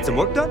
Need some work done?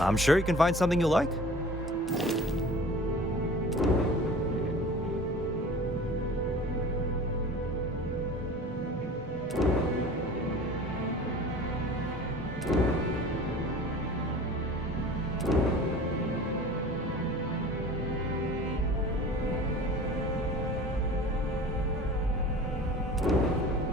I'm sure you can find something you like.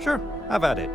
Sure, have at it.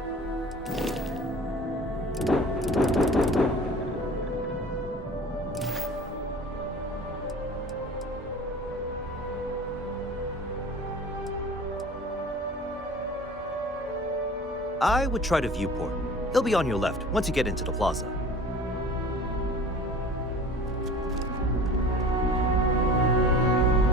I would try the viewport. It'll be on your left once you get into the plaza.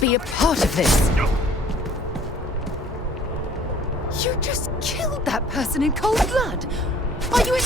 Be a part of this. You just killed that person in cold blood. Are you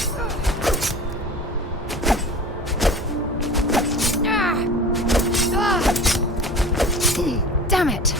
Damn it.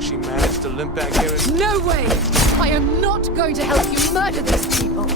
She managed to limp back here and... No way! I am not going to help you murder these people!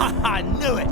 I knew it!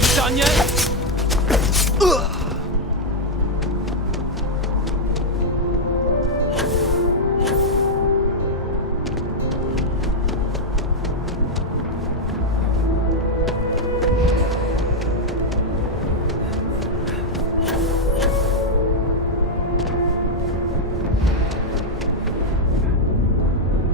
You done yet? Ugh.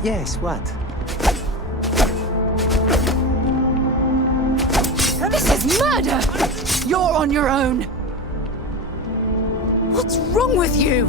Yes, what? This is murder! You're on your own! What's wrong with you?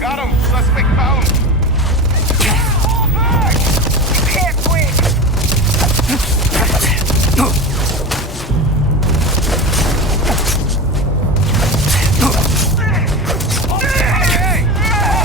Got him! Suspect found! Fall back! You can't win!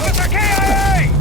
Officer KIA!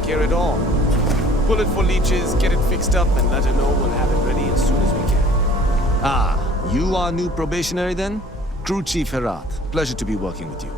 back here at all. Pull it for leeches, get it fixed up, and let her know we'll have it ready as soon as we can. Ah, you are new probationary then? Crew Chief Herat. Pleasure to be working with you.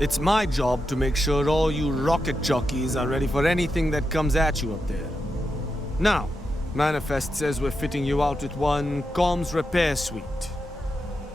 It's my job to make sure all you rocket jockeys are ready for anything that comes at you up there. Now, Manifest says we're fitting you out with one comms repair suite.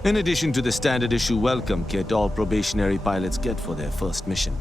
In addition to the standard issue welcome kit all probationary pilots get for their first mission.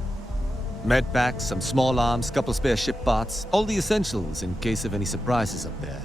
Med packs, some small arms, couple spare ship parts, all the essentials in case of any surprises up there.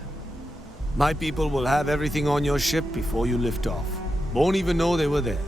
My people will have everything on your ship before you lift off. Won't even know they were there.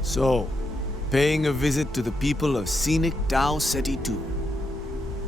So, paying a visit to the people of scenic Tau Ceti 2.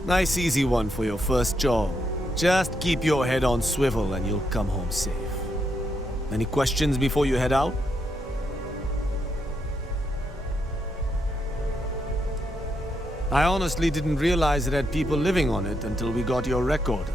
Nice easy one for your first job. Just keep your head on swivel and you'll come home safe. Any questions before you head out? I honestly didn't realize it had people living on it until we got your recorder.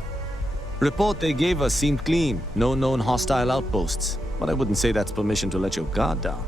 Report they gave us seemed clean. No known hostile outposts. But I wouldn't say that's permission to let your guard down.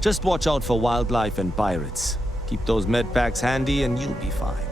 Just watch out for wildlife and pirates. Keep those med packs handy and you'll be fine.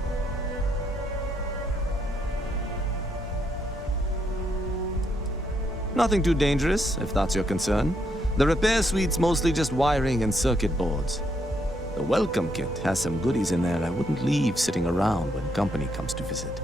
Nothing too dangerous, if that's your concern. The repair suite's mostly just wiring and circuit boards. The welcome kit has some goodies in there I wouldn't leave sitting around when company comes to visit.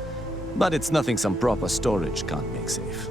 But it's nothing some proper storage can't make safe.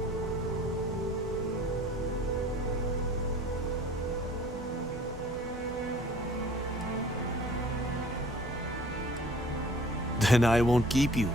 Then I won't keep you.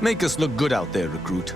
Make us look good out there, recruit.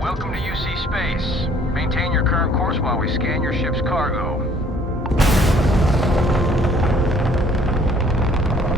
Welcome to UC Space. Maintain your current course while we scan your ship's cargo.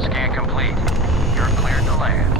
Scan complete. You're cleared to land.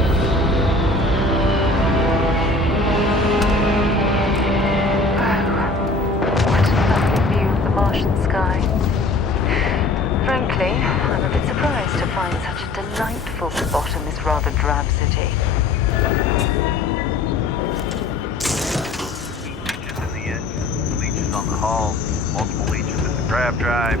the hull, multiple leeches in the grav drive.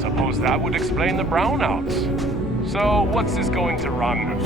Suppose that would explain the brownouts. So, what's this going to run?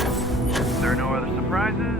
There are no other surprises?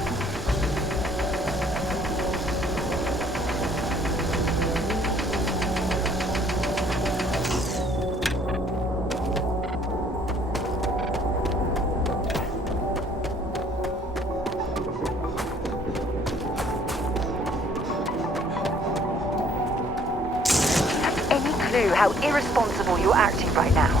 How irresponsible you're acting right now.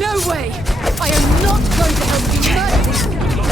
No way! I am not going to help you murder these people!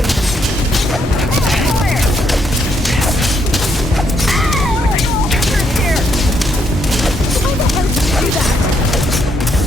How the hell did you do that?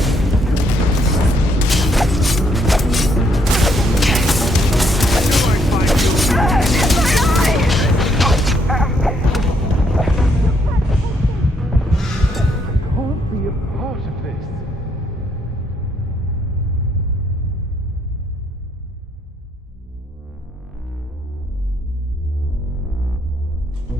Can't be a part of this.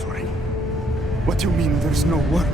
Sorry. What do you mean there's no work?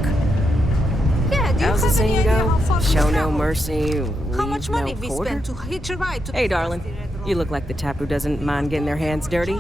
Yeah, do you How's the have any saying idea how go? far we Show no traveled? mercy, How much leave money no we quarter? spent to hitch a ride to Hey, darling. You look like the type who doesn't mind getting their hands dirty.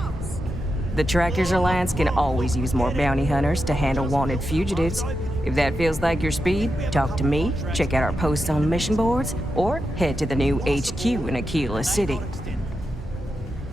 The Trackers Alliance can always use more bounty hunters to handle wanted fugitives. If that feels like your speed, talk to me, check out our posts on the mission boards, or head to the new HQ in Aquila City.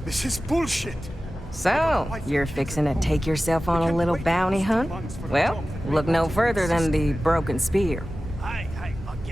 This is bullshit. So, you're fixing to take yourself on a little bounty hunt? Well, look no further than the Broken Spear.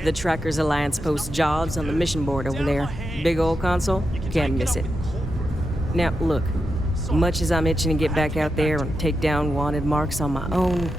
The Trackers Alliance posts jobs on the mission board over there. Big old console, can't miss it. Now, look, much as I'm itching to get back out there and take down wanted marks on my own,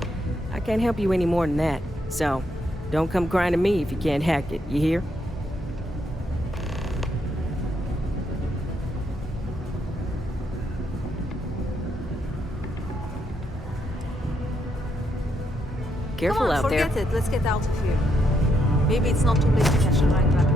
I can't help you any more than that. So, don't come crying to me if you can't hack it, you hear? Careful Come on, out there. forget it. Let's get out of here. Maybe it's not too late to catch a ride back.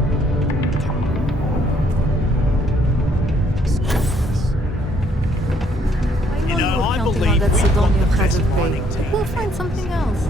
I know you were counting on that Sidonia hazard pay. We'll find something else.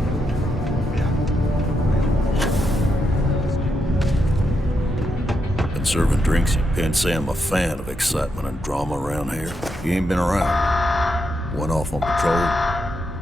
Been serving drinks. You can't say I'm a fan of excitement and drama around here. You ain't been around. Went off on patrol.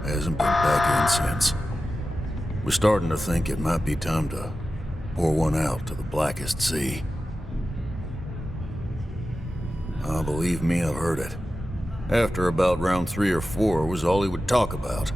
Hasn't been back in since. We're starting to think it might be time to pour one out to the blackest sea. Believe me, I've heard it. After about round 3 or 4 was all he would talk about.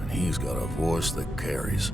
And he's got a voice that carries.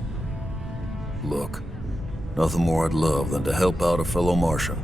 Look, nothing more I'd love than to help out a fellow Martian.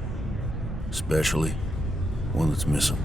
Especially one that's missing.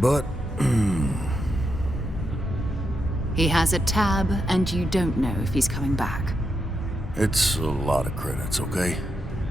But, He has a tab, and you don't know if he's coming back. it's a lot of credits, okay?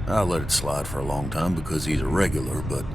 I'll let it slide for a long time because he's a regular, but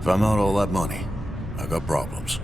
if I'm out all that money, I got problems.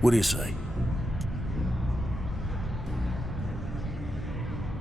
What do you say?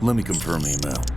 Let me confirm the amount.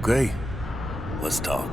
Okay, let's talk.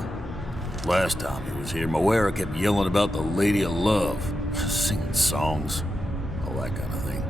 Last time he was here, Moira kept yelling about the Lady of Love, singing songs, all that kind of thing.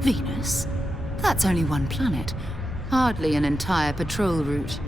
Venus? That's only one planet. Hardly an entire patrol route.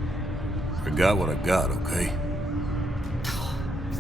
I got what I got, okay?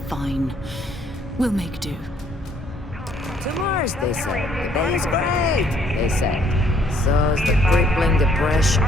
Fine. We'll make do. To Mars, they say. The bay is great, they say. So's the crippling depression.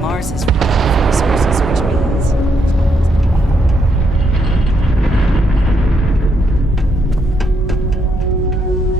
Mars is running out of resources, which means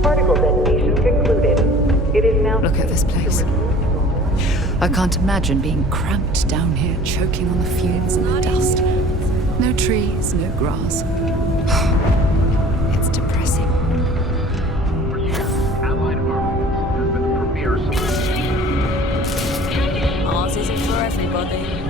Particle detonation concluded. It is now... Look at this place. I can't imagine being cramped down here, choking on the fumes and the dust. No trees, no grass. It's depressing. Mars isn't for everybody.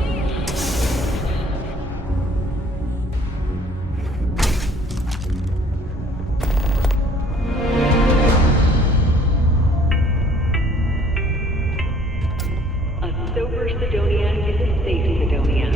A sober Sidonia is a safe Sidonia.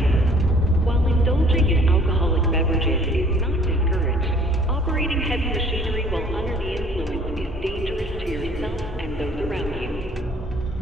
While indulging in alcoholic beverages is not discouraged, operating heavy machinery while under the influence is dangerous to yourself and those around you.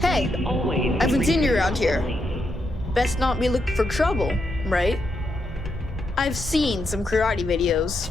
Hey, Always. I haven't seen you around here. Best not be looking for trouble, right? I've seen some karate videos.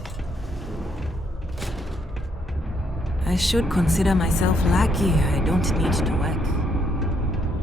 I should consider myself lucky I don't need to work.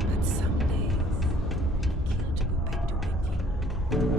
But some days, I kill to go back to working.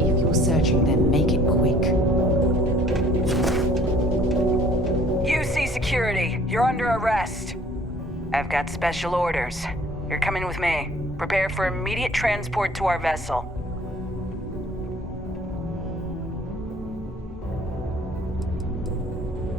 If you're searching, then make it quick. UC Security, you're under arrest. I've got special orders. You're coming with me. Prepare for immediate transport to our vessel.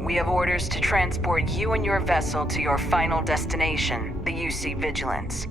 We have orders to transport you and your vessel to your final destination, the UC Vigilance.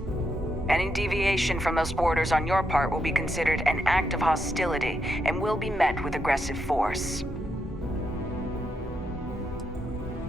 Any deviation from those orders on your part will be considered an act of hostility and will be met with aggressive force.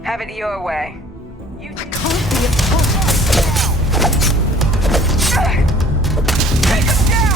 Have it your way. I can't be a part. Take him down!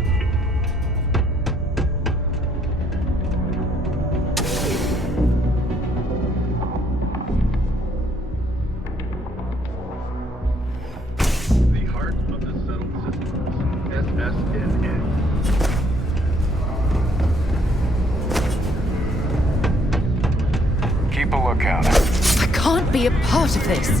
Keep a lookout. I can't be a part of this.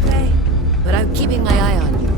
Okay, but I'm keeping my eye on you.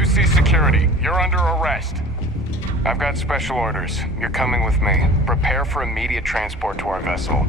UC security, you're under arrest. I've got special orders. You're coming with me. Prepare for immediate transport to our vessel.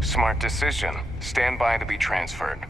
Smart decision. Stand by to be transferred.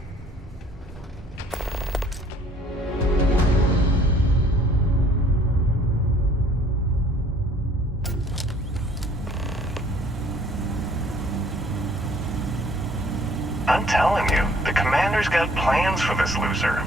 I'm telling you, the commander's got plans for this loser.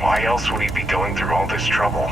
Why else would he be going through all this trouble?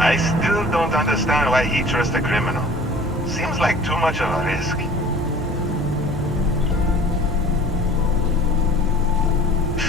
I still don't understand why he trusts a criminal. Seems like too much of a risk.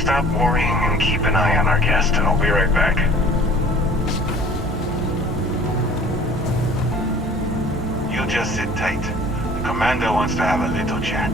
Stop worrying and keep an eye on our guest. I'll be right back. You just sit tight. The commander wants to have a little chat.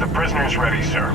The prisoner's ready, sir.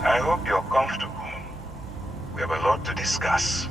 I hope you're comfortable. We have a lot to discuss.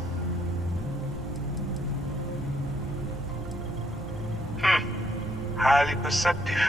Highly perceptive.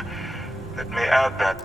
Let me add that.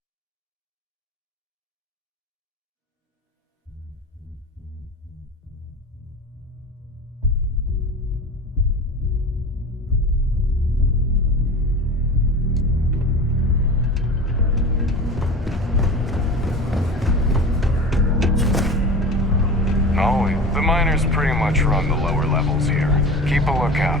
The miners pretty much run the lower levels here. Keep a lookout.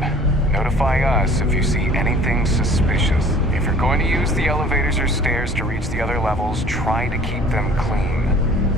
Notify us if you see anything suspicious. If you're going to use the elevators or stairs to reach the other levels, try to keep them clean.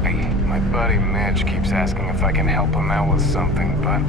Hey, my buddy Mitch keeps asking if I can help him out with something, but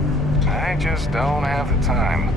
I just don't have the time.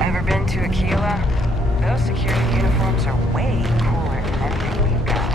Ever been to Aquila? Those security uniforms are way cooler than anything we've got.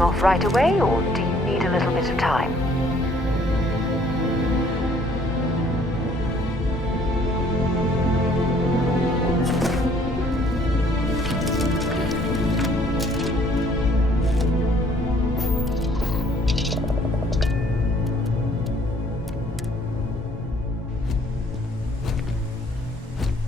Off right away, or do you need a little bit of time?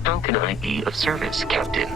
How can I be of service, Captain?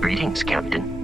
Greetings, Captain.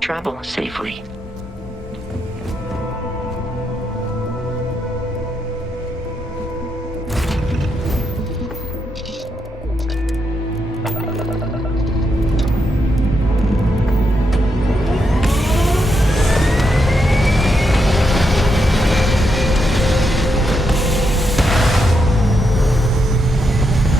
Travel safely.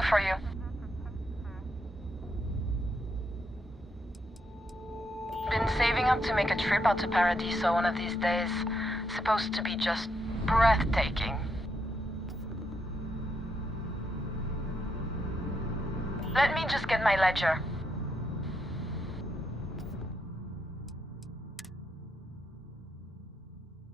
do for you? Been saving up to make a trip out to Paradiso one of these days. Supposed to be just breathtaking. Let me just get my ledger.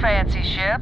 Fancy ship.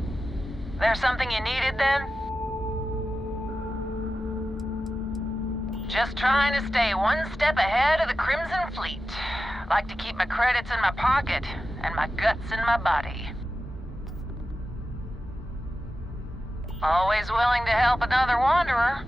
There's something you needed then? Just trying to stay one step ahead of the Crimson Fleet. Like to keep my credits in my pocket and my guts in my body. Always willing to help another wanderer.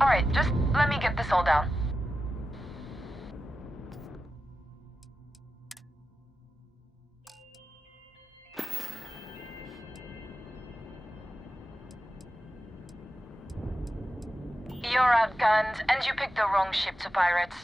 Alright, just let me get this all down. You're outgunned, and you picked the wrong ship to pirates.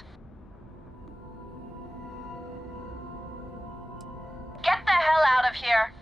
Get the hell out of here!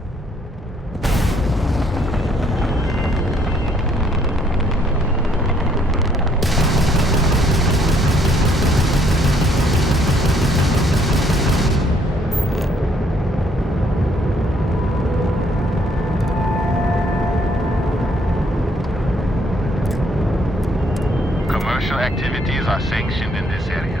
Commercial activities are sanctioned in this area.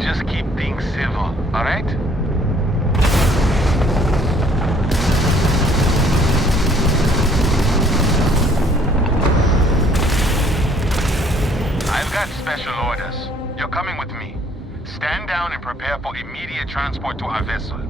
Just keep things civil, alright? I've got special orders. You're coming with me. Stand down and prepare for immediate transport to our vessel.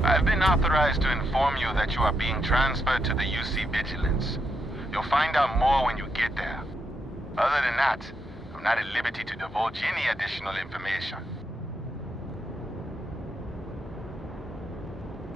I've been authorized to inform you that you are being transferred to the UC Vigilance. You'll find out more when you get there. Other than that, I'm not at liberty to divulge any additional information.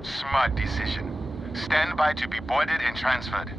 Smart decision. Stand by to be boarded and transferred.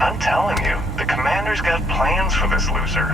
I'm telling you, the commander's got plans for this loser.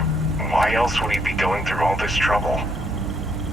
Why else would he be going through all this trouble?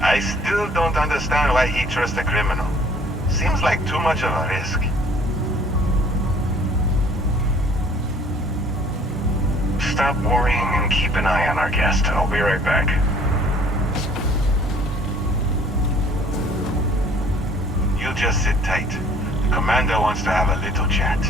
I still don't understand why he trusts a criminal. Seems like too much of a risk. Stop worrying and keep an eye on our guest. I'll be right back. You just sit tight. The commander wants to have a little chat.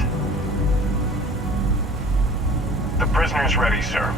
The prisoner's ready, sir.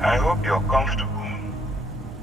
I hope you're comfortable.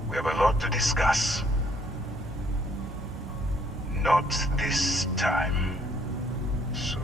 We have a lot to discuss. Not this time. So,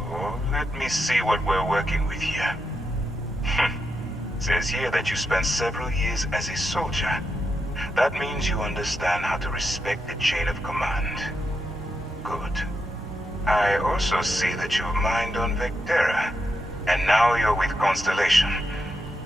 let me see what we're working with here. Says here that you spent several years as a soldier. That means you understand how to respect the chain of command. Good. I also see that you've mined on Vectera, and now you're with Constellation.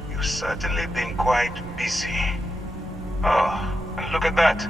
You've certainly been quite busy. Oh, and look at that.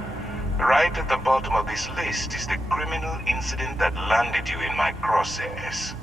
Right at the bottom of this list is the criminal incident that landed you in my crosshairs.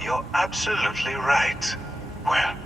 You're absolutely right. Well,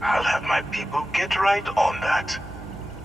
I'll have my people get right on that.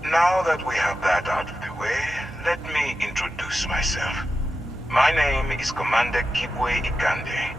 Now that we have that out of the way, let me introduce myself. My name is Commander Kibwe Ikande,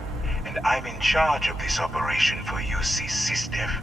and I'm in charge of this operation for UC SysDef.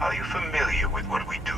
Are you familiar with what we do?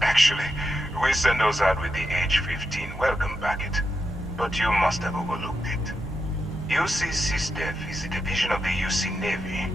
Actually, we send those out with the H-15 welcome packet, but you must have overlooked it. UC SysDef is a division of the UC Navy.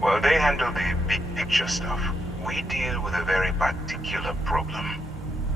While they handle the big picture stuff, we deal with a very particular problem.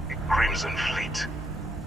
The Crimson Fleet.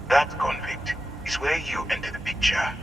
That convict is where you enter the picture.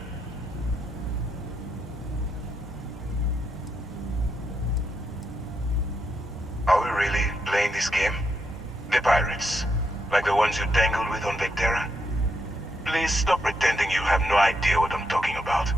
Are we really playing this game? The pirates, like the ones you tangled with on Vectera? Please stop pretending you have no idea what I'm talking about.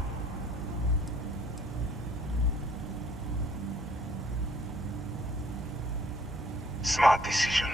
Smart decision.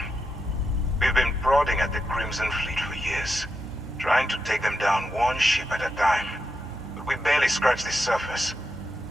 We've been prodding at the Crimson Fleet for years, trying to take them down one ship at a time. But we barely scratched the surface.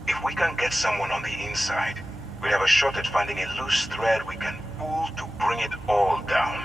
If we can get someone on the inside, we'll have a shot at finding a loose thread we can pull to bring it all down.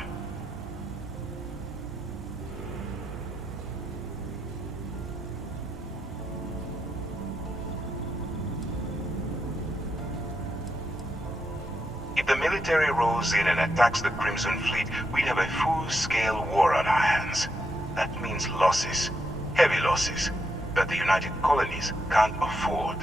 If the military rolls in and attacks the Crimson Fleet, we'd have a full-scale war on our hands. That means losses, heavy losses, that the United Colonies can't afford.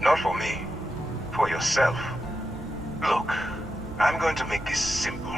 Not for me, for yourself. Look, I'm going to make this simple.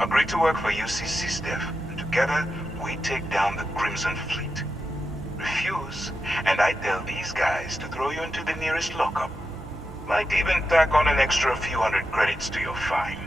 Agree to work for UC SysDef, and together we take down the Crimson Fleet. Refuse, and I tell these guys to throw you into the nearest lockup. Might even tack on an extra few hundred credits to your fine.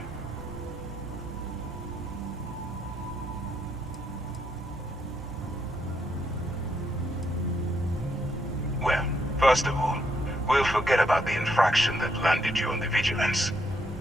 Well, first of all, we'll forget about the infraction that landed you on the Vigilance.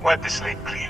Wipe the slate clean.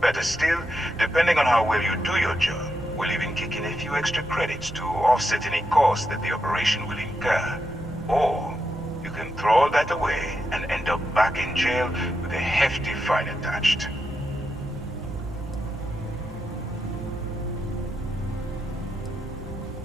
Better still, depending on how well you do your job, we'll even kick in a few extra credits to offset any cost that the operation will incur. Or, you can throw all that away and end up back in jail with a hefty fine attached.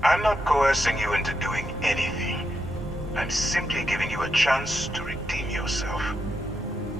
I'm not coercing you into doing anything. I'm simply giving you a chance to redeem yourself.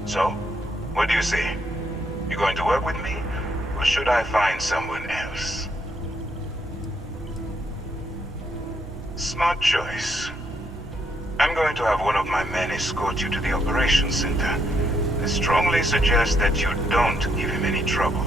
So, what do you say? You going to work with me, or should I find someone else? Smart choice. I'm going to have one of my men escort you to the operations center. I strongly suggest that you don't give him any trouble.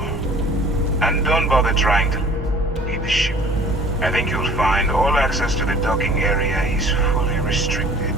And don't bother trying to leave the ship. I think you'll find all access to the docking area is fully restricted.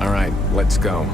All right, let's go.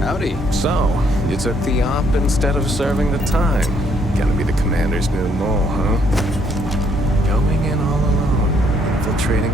Howdy. So, you took the op instead of serving the time. Gonna be the commander's new mole, huh? Going in all alone, infiltrating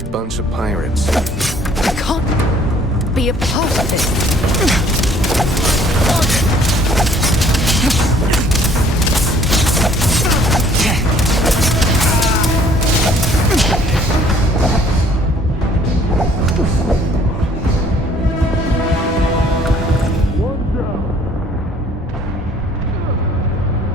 a bunch of pirates. I can't be a part of this.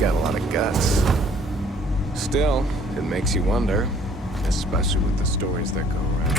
got a lot of guts. Still, it makes you wonder, especially with the stories that go around.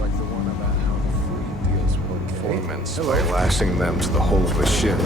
Like the one about how the fleet deals with informants by lashing them to the hull of a ship,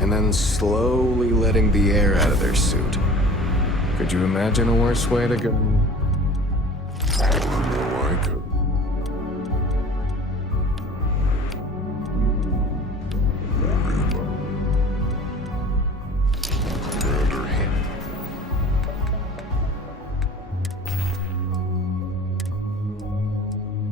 and then slowly letting the air out of their suit. Could you imagine a worse way to go? No, I could.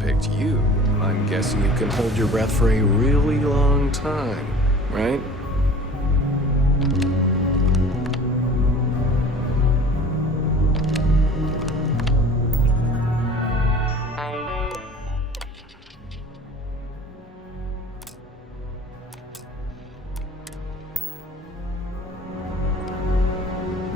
Picked you. I'm guessing you can hold your breath for a really long time, right?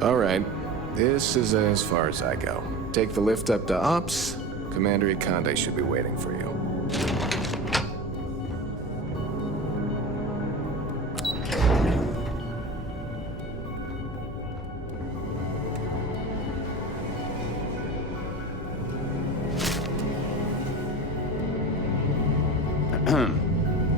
All right, this is as far as I go. Take the lift up to Ops. Commander Ikande should be waiting for you.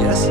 Yes?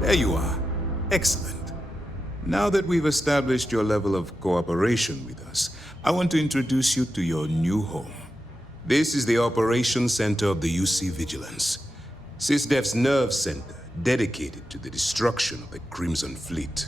There you are. Excellent. Now that we've established your level of cooperation with us, I want to introduce you to your new home. This is the Operations Center of the UC Vigilance, SysDef's nerve center dedicated to the destruction of the Crimson Fleet.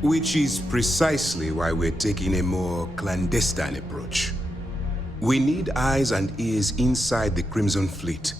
Which is precisely why we're taking a more clandestine approach. We need eyes and ears inside the Crimson Fleet.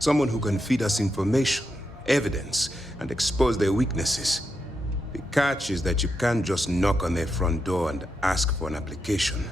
Someone who can feed us information, evidence, and expose their weaknesses. The catch is that you can't just knock on their front door and ask for an application.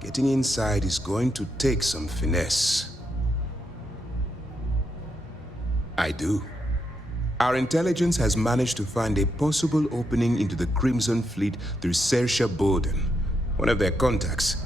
Getting inside is going to take some finesse. I do. Our intelligence has managed to find a possible opening into the Crimson Fleet through shively-walde, one of their contacts.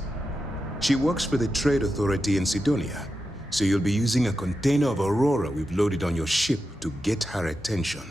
She works for the Trade Authority in Sidonia, so you'll be using a container of Aurora we've loaded on your ship to get her attention.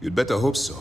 You'd better hope so.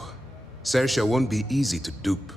Sersha won't be easy to dupe.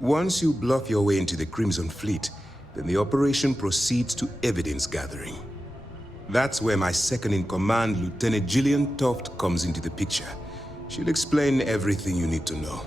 Once you bluff your way into the Crimson Fleet, then the operation proceeds to evidence gathering. That's where my second-in-command, Lieutenant Gillian Toft, comes into the picture. She'll explain everything you need to know.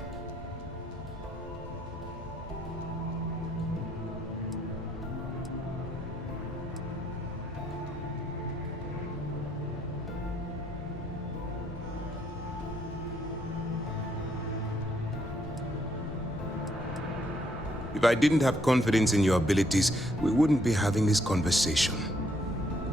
If I didn't have confidence in your abilities, we wouldn't be having this conversation.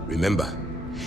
Remember,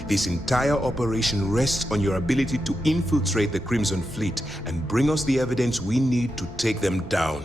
this entire operation rests on your ability to infiltrate the Crimson Fleet and bring us the evidence we need to take them down.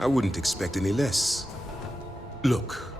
I wouldn't expect any less. Look,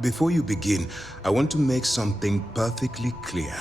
before you begin, I want to make something perfectly clear.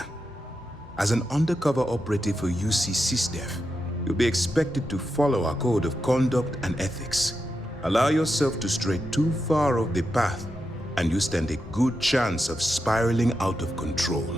As an undercover operative for UC SysDef, you'll be expected to follow our code of conduct and ethics. Allow yourself to stray too far off the path, and you stand a good chance of spiraling out of control.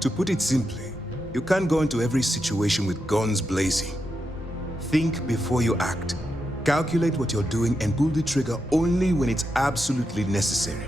To put it simply, you can't go into every situation with guns blazing. Think before you act. Calculate what you're doing and pull the trigger only when it's absolutely necessary.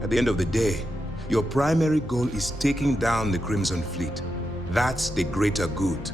At the end of the day, your primary goal is taking down the Crimson Fleet. That's the greater good.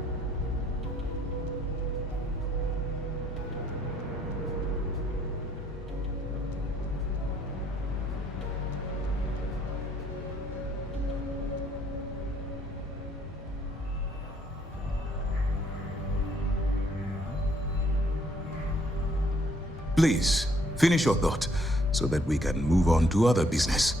Please, finish your thought, so that we can move on to other business.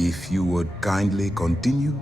If you would kindly continue.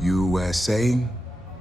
You were saying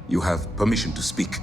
you have permission to speak.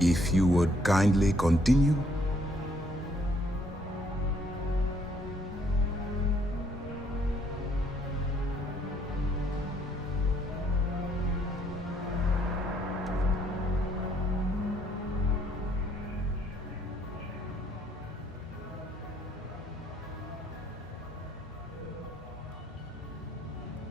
If you would kindly continue.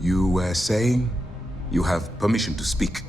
You were saying you have permission to speak.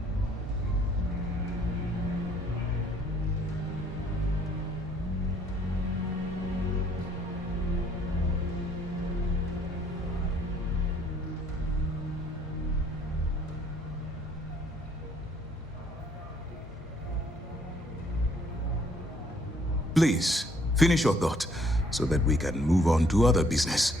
Please, finish your thought, so that we can move on to other business.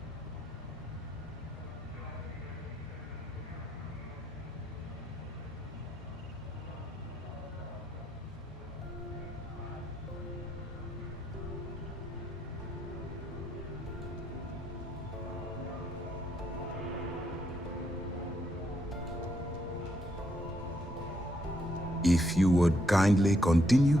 If you would kindly continue.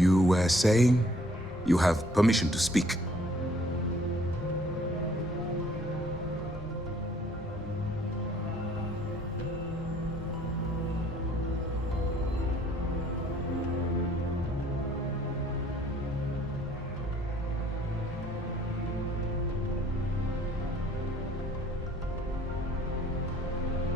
You were saying? You have permission to speak.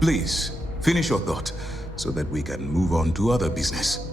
Please, finish your thought, so that we can move on to other business.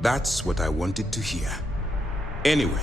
That's what I wanted to hear. Anyway,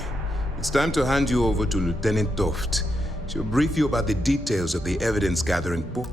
it's time to hand you over to Lieutenant Toft. She'll brief you about the details of the evidence-gathering book.